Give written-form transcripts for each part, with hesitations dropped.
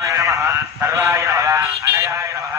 नमः सर्वाय नमः अनगाय नमः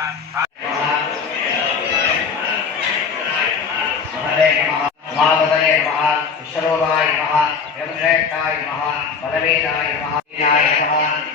महापतये नमः विश्वरूपाय नमः ब्रह्मश्रेष्ठाय नमः पदवीदाय नमः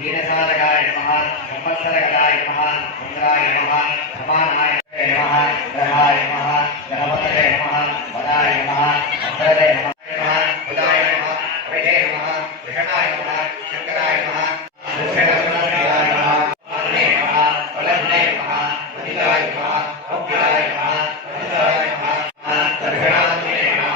दीनसाधकाय नमः ब्रह्मस्वरगदाय नमः इंद्राय नमः समानाय नमः ग्रहाय नमः ग्रहपतये नमः वदाय नमः अत्रदे नमः